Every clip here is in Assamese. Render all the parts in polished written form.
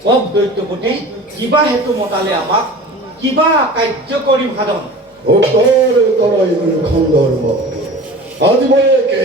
কক দৈত্যপতি কিবা হেতু মতালে আমাক কিবা কাৰ্য কৰিম সাধন খণ্ডৰ্ম আজি মই একে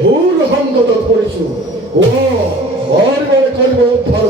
ভুল সংগতত পৰিছো কৰিব উদ্ধাৰ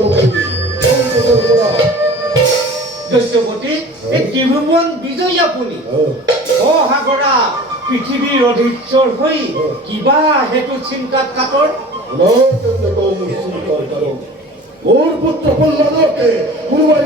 দৈত্যপতি এই ত্ৰিভুৱন বিজয়ী আপুনি অসাগৰা পৃথিৱীৰ অধীশ্বৰ হৈ কিবা হেতু চিন্তাত কাতৰ মোৰ পুত্ৰ প্ৰহ্লাদকে কোনোবাই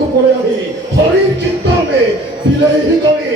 কোপৰে আহি হৰিৰ কীৰ্তনে বিলেহি কৰি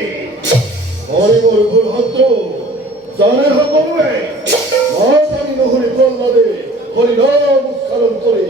হৰি মোৰ ভুল শত্ৰু জানে সকলোৱে জানি নহৰি প্ৰহ্লাদে হৰি নাম উচ্চাৰণ কৰি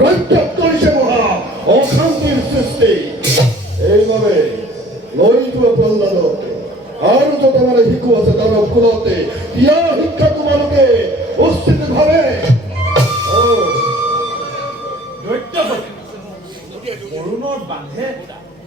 ৰাজ্যত কৰিছে মহা অশান্তিৰ সৃষ্টি এইবাবে লৈ যোৱা প্ৰহ্লাদক আৰু যত মানে শিশু আছে তাৰ কুলতে দিয়া শিক্ষা তোমালোকে উচিত ভাৱে বৰুণৰ বান্ধে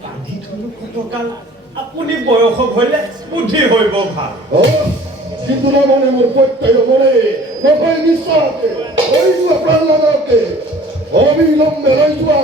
বান্ধি থলো কতকাল আপুনি বয়স হলে বুদ্ধি হইব ভাল কিন্তু মানে মোৰ প্ৰত্যয় মনে নহয় নিশ্চয়কে লৈ যোৱা প্ৰহ্লাদকে অবিলম্বে লৈ যোৱা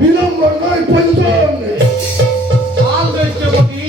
বিলম্ব নাই প্ৰয়োজন ভাল দৈত্যপতি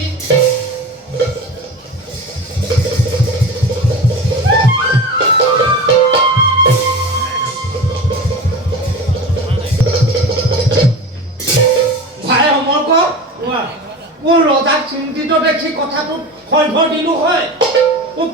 ৰজাক চিন্তিত দেখি কথাটোত সভ্য দিলো হয়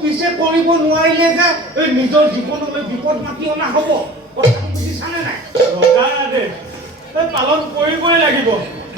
পিছে কৰিব নোৱাৰিলে যে এই নিজৰ জীৱনলৈ বিপদ মাতি অনা হ'ব কথাটো বুজিছানে নাই ৰজাৰ আদেশ পালন কৰিবই লাগিব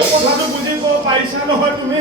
কথাটো বুজিব পাৰিছা নহয় তুমি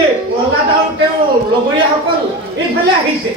এই প্ৰহ্লাদ আৰু তেওঁৰ লগৰীয়াসকল এইফালে আহিছে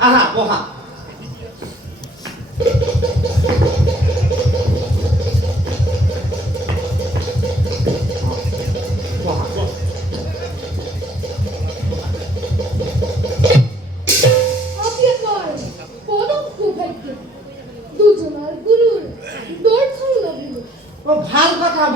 আহা বহা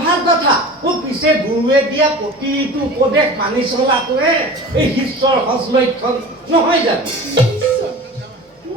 ভাল কথা পিছে গুৰুৱে দিয়া প্ৰতিটো উপদেশ মানি চলাটোৱে এই শিষ্যৰ সজ লক্ষণ নহয় জানো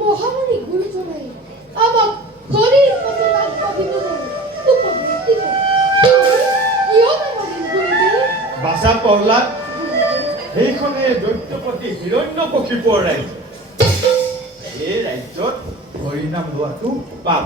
মহামানী গুৰুজনাই আমাক হৰিৰ পথত আগবাঢ়িবলৈ উপদেশ দিব বাছা প্ৰহ্লাদ সেইখনে দৈত্যপতি হিৰণ্যকশিপুৰ ৰাজ্য এই ৰাজ্যত হৰিনাম লোৱাটো পাপ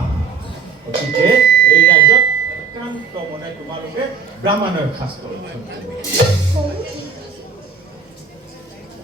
গতিকে এই ৰাজ্যত একান্ত মনে তোমালোকে ব্ৰাহ্মণৰ শাস্ত্ৰ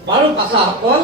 বাৰু পাছাসকল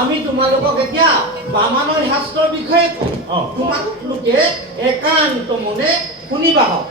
আমি তোমালোকক এতিয়া ব্ৰাহ্মণৰ শাস্ত্ৰৰ বিষয়ে তোমালোকে একান্ত মনে শুনিবা হওক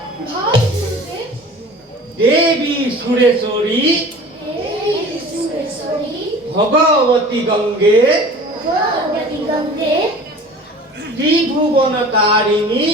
দেৱী সুৰেশ্বৰী ভগৱতী গংগে ত্ৰিভুৱনতাৰিণী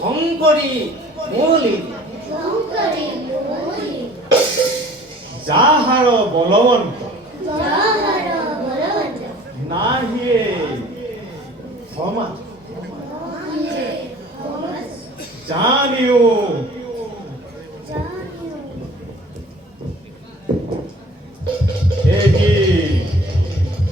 শংকৰী মৌলিনী যাহাৰ বলৱন্ত নাহিয়ে ক্ষমা জানিও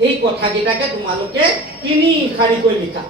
এই কথাকেইটাকে তোমালোকে তিনি শাৰীকৈ লিখা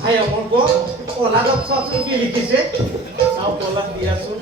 ভাই অমৰ প্ৰহ্লাদক চোৱাচোন কি লিখিছে চাও প্ৰহ্লাদ দিয়াচোন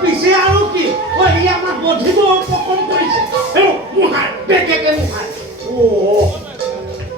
পিছে আৰু কি আমাক বধিব উপক্ৰম কৰিছে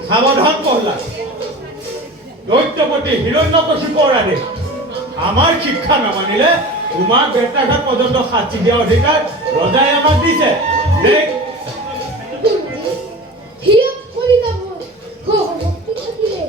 সাৱধান প্ৰহ্লাদ দৈত্যপতি হিৰণ্যকশিপুৰ আদেশ আমাৰ শিক্ষা নামানিলে তোমাক বেটাঘাট পৰ্যন্ত শাস্তি দিয়া অধিকাৰ ৰজাই আমাক দিছে। হিয়া হৰিনামৰ সহমতি থাকিলে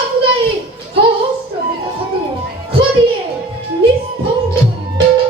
আপোনাৰ এই সহস্ৰ বেটা খাটো খদিয়ে নিষ্ঠংস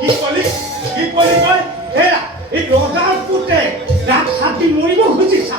কি কলি কয় এৰা এই ৰজাৰ পুতে গাত হাত দি মৰিব খুজিছা।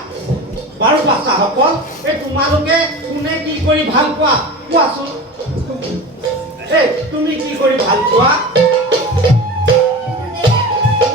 বাৰু বাচ্চাসকল এই তোমালোকে কোনে কি কৰি ভাল পোৱা কোৱাচোন। এই তুমি কি কৰি ভাল পোৱা?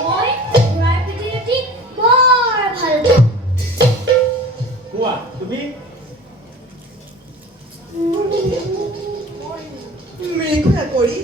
মই ঘোঁৰাৰ পিঠিত উঠি বৰ ভাল পাওঁ। কোৱা তুমি? মৃগয়া কৰি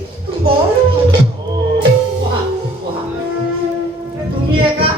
বৰ পঢ়া পঢ়া তুমি একা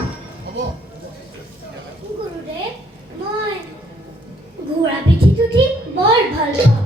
গুৰুদেৱ মই ঘোঁৰা পিঠিত উঠি বৰ ভাল পাওঁ।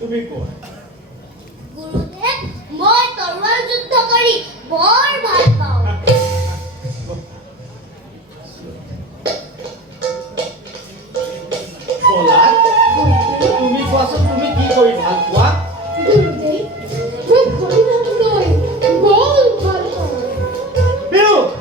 তুমি কোৱা? গুৰুদেৱ মই তৰোৱাল যুদ্ধ কৰি বৰ ভাল পাওঁ। কলা তুমি কোৱাচোন তুমি কি কৰি ভাল পোৱা? গুৰুদেৱ মই হৰিনাম লৈ বৰ ভাল পাওঁ।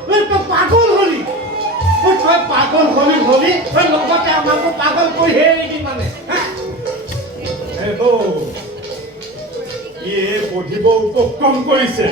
তই পাগল হলি তই পাগল হলি তই লগতে আমাকো পাগল কৰি হেৰি মানে পঢ়িব উপক্ৰম কৰিছে।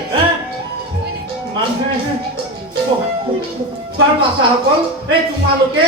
মানুহে বাৰু বাচ্চাসকল এই তোমালোকে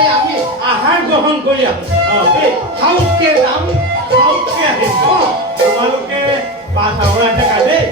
এই আমি আহাৰ গ্ৰহণ কৰি আহো। এই খাওঁতকে যাম খাওঁতকে আহিম। তোমালোকে পাঠ আওৰাই থাকা দেই।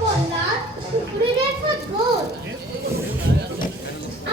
প্ৰহ্লাদ, গুৰুদেৱ ক'ত গ'ল?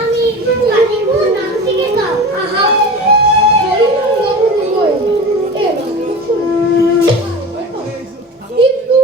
আমি কালিকো নাম শিকি যাওঁ আহা। হৰিনাম গাবলৈ গৈ এবাৰ কিন্তু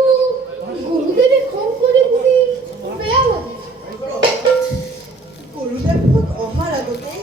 গুৰুদেৱে খং কৰে বুলি বেয়া লাগে। গুৰুদেৱহঁত অহাৰ আগতে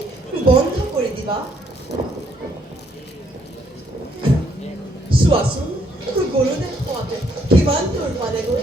বন্ধ কৰি দিবা। চোৱাচোন গুৰুদেৱ পোৱাতে কিমান দূৰ পালেগৈ।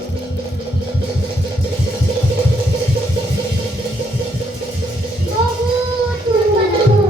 বহুত দূৰ পালাগৈ।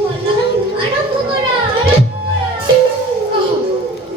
প্ৰহ্লাদ, আৰম্ভ কৰা, আৰম্ভ কৰা।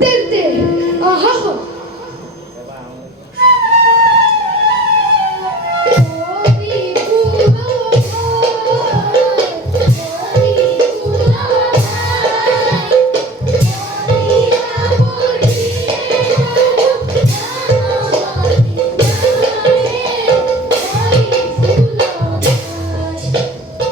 তেন্তে আহা হওক।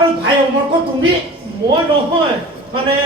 আৰু ভাই অমৰক তুমি মই নহয়, মানে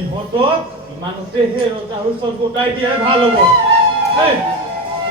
ইহঁতক ইমানতে সেই ৰজাৰ ওচৰত গোটাই দিয়াই ভাল হ'ব। এই,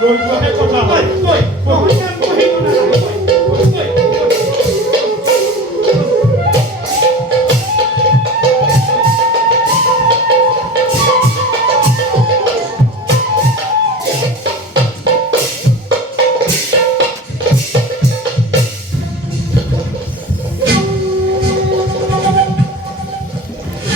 লৈ যোৱাহে কথা হয়।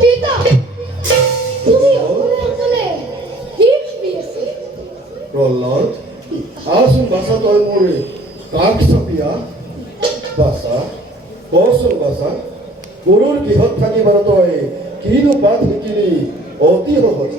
পিতা তুমি অকলে কি ভাবি আছে? প্ৰহ্লাদ আচোন বাছা তই মোৰ কাষ চাপিয়া বাছা কচোন বাছা গুৰুৰ গৃহত থাকি বাৰু তই কিনো পাঠ শিকিলি অতি সহজ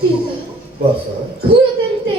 পিতা বাছা গুৰু তেন্তে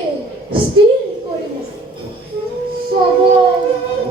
স্থিৰ কৰিলে শ্ৰৱণ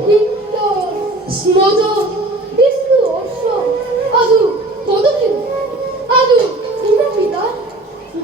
কীৰ্তন স্মৰণ বিষ্ণু অৰ্চন আৰু পদক্ষেপ আৰু পিতা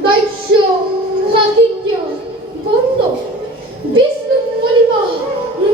দাস্য সাহিত্য বন্ধ বিষ্ণু পৰিমা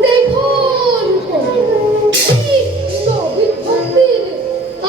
দেশৰ ভক্তিৰ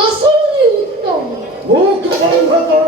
আচৰণে উত্তম মুখ বন্ধ কৰ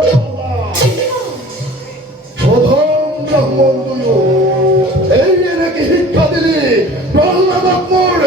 প্ৰথম ব্ৰাহ্মণ দুয়ো এই এনেকে শিক্ষা দিলি প্ৰহ্লাদক মোৰ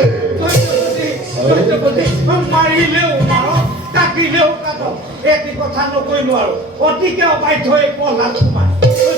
মাৰিলেও মাৰক কাটিলেও কাটক এটি কথা নকৈ নোৱাৰো অতিকে অবাধ্য এই প্ৰহ্লাদ কুমাৰ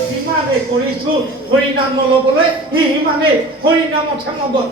যিমানে কৰিছো হৰিনাম নল'বলৈ সিমানে হৰিনামতহে মগন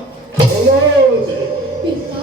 পিতা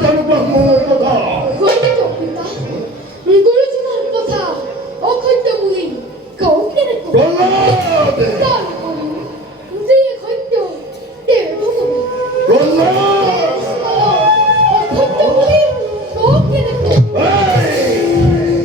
জানো ব্ৰাহ্মণৰ কথা সত্য পিতা গুৰুজনাৰ কথা অসত্য বুলি কওঁ কেনেকৈ প্ৰহ্লাদ তাৰ কৰি যি সত্য তেওঁ ভগৱান প্ৰহ্লাদ অসত্য বুলি কওঁ কেনেকৈ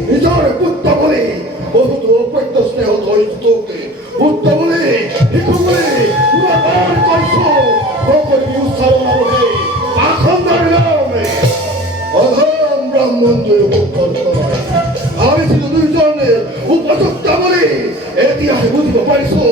নিজৰে পুত্ৰ বুলি বহুতো অপত্য স্নেহ ধৰিত্ৰকে পুত্ৰ বুলি শিশু বুলি ব্যৱহাৰ কৰিছো সকলো উচ্চাৰণ আৰহে আখণ্ডৰ নামে অধম ব্ৰাহ্মণটোৱে উপকল্প নাই ভাবিছিলো দুইজনে উপযুক্ত বুলি এতিয়াহে বুজিব পাৰিছো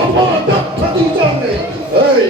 অপদক্ষ দুইজনে এই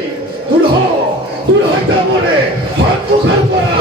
তোৰ হত্যা মনে সন্মুখৰ পৰা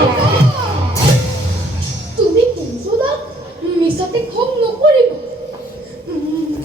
তুমি কুঞ্জদাক মিছাতে খং নকৰিব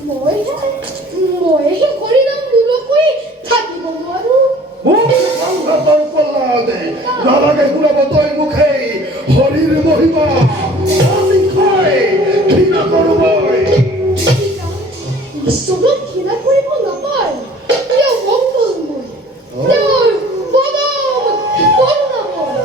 মইহে হৰিনাম নোলোৱাকৈ থাকিব নোৱাৰো নালাগে শুনাব তই মুখেই হৰিৰ মহিমা ঘৃণা কৰো মই ঈশ্বৰক ঘৃণা কৰিব নাপায় তেওঁ মংগলময় তেওঁৰ পৰম কৰুণাময়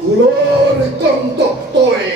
কুলৰ কন্তই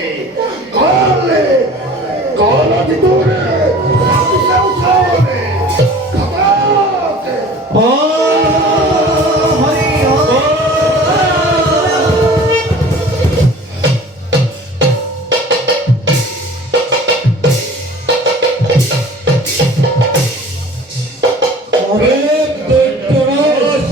কালে তোৰে Power,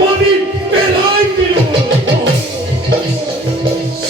পানীত পেলাই দিলো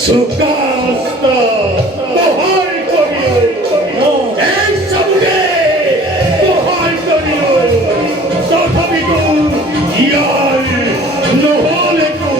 চুকাস্ত সহায় কৰিলো এই চাবুকে সহায় কৰিলো তথাপিতো ইয়াৰ নহ'লেতো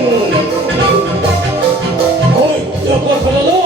সত্যপথলো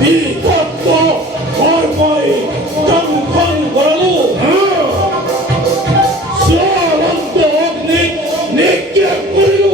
বিভক্ত কৰ্মই দংশন কৰালো জ্বলন্ত অগ্নিত নিক্ষেপ কৰিলো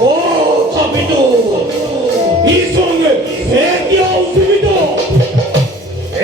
তথাপিতো ইছঙ্গে এতিয়াও জীৱিত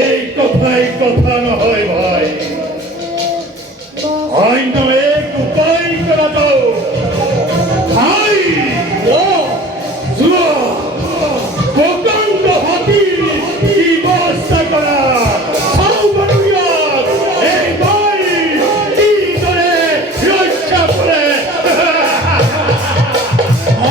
এই কথাই কথা নহয় ভাই বস অন্য